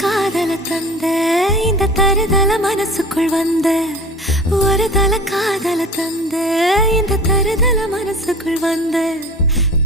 காதல தந்த இந்த தருதல மனசுக்குள் வந்த ஒரு தல காதல தந்த இந்த தருதல மனசுக்குள் வந்த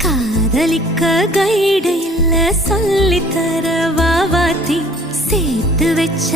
காதலிக்க கைடு இல்ல சொல்லி தர வாவாத்தி சேர்த்து வச்ச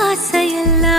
ஆசையெல்லாம்